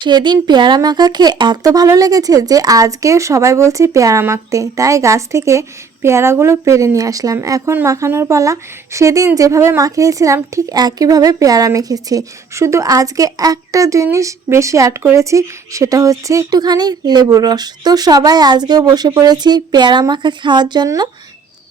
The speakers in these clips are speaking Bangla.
সেদিন পেয়ারা মাখা খেয়ে এত ভালো লেগেছে যে আজকেও সবাই বলছে পেয়ারা মাখতে, তাই গাছ থেকে পেয়ারাগুলো পেড়ে নিয়ে আসলাম। এখন মাখানোর পালা। সেদিন যেভাবে মাখিয়েছিলাম ঠিক একইভাবে পেয়ারা মেখেছি, শুধু আজকে একটা জিনিস বেশি অ্যাড করেছি, সেটা হচ্ছে একটুখানি লেবুর রস। তো সবাই আজকেও বসে পড়েছি পেয়ারা মাখা খাওয়ার জন্য।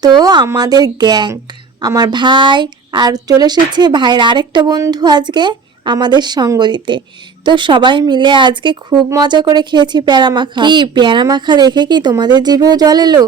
তো আমাদের গ্যাং, আমার ভাই আর চলে এসেছে ভাইয়ের আরেকটা বন্ধু আজকে আমাদের সঙ্গ দিতে। তো সবাই মিলে আজকে খুব মজা করে খেয়েছি পেয়ারা মাখা। কি পেয়ারা মাখা দেখে কি তোমাদের জিভেও জল এলো?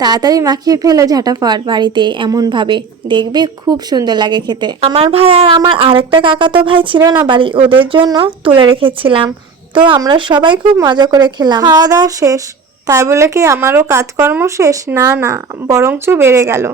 তাড়াতাড়ি মাখিয়ে ফেলো ঝাঁটাফাট বাড়িতে, এমন ভাবে দেখবে খুব সুন্দর লাগে খেতে। আমার ভাই আর আমার আরেকটা কাকাতো ভাই ছিল না বাড়ি, ওদের জন্য তুলে রেখেছিলাম। তো আমরা সবাই খুব মজা করে খেলাম। খাওয়া দাওয়া শেষ, তাই বলে কি আমারও কাজকর্ম শেষ? না না, বরঞ্চ বেড়ে গেল।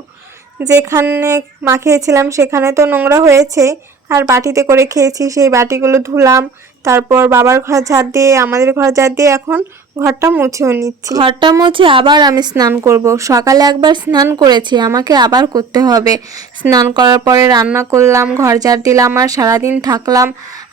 যেখানে মাখিয়েছিলাম সেখানে তো নোংরা হয়েছে, আর বাটিতে করে খেয়েছি, সেই বাটিগুলো ধুলাম। তারপর বাবার ঘর ঝাড় দিয়ে, আমাদের ঘর ঝাড় দিয়ে এখন ঘরটা মুছেও নিচ্ছি। ঘরটা মুছে আবার আমি স্নান করব। সকালে একবার স্নান করেছি, আমাকে আবার করতে হবে। স্নান করার পরে রান্না করলাম, ঘর ঝাড় দিলাম, আর সারাদিন থাকলাম।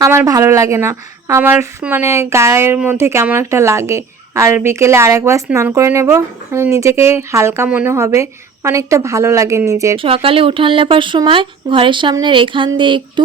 আমার ভালো লাগে না, আমার মানে গায়ের মধ্যে কেমন একটা লাগে। আর বিকেলে আরেকবার স্নান করে নেব, মানে নিজেকে হালকা মনে হবে, অনেকটা ভালো লাগে নিজের। সকালে উঠান লেপার সময় ঘরের সামনের এখান দিয়ে একটু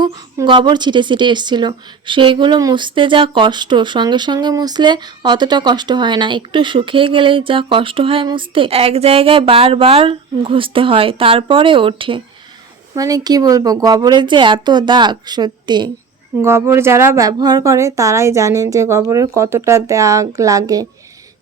গোবর ছিটে ছিটে এসেছিল, সেইগুলো মুছতে যা কষ্ট। সঙ্গে সঙ্গে মুছলে অতটা কষ্ট হয় না, একটু শুকিয়ে গেলে যা কষ্ট হয় মুছতে, এক জায়গায় বারবার ঘষতে হয় তারপরে ওঠে। মানে কি বলবো, গোবরের যে এত দাগ, সত্যি গোবর যারা ব্যবহার করে তারাই জানে যে গোবরের কতটা দাগ লাগে।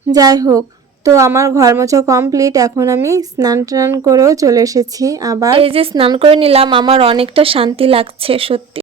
যাই হোক, তো আমার ঘর মোছা কমপ্লিট। এখন আমি স্নান টান করেও চলে এসেছি। আবার এই যে স্নান করে নিলাম, আমার অনেকটা শান্তি লাগছে সত্যি।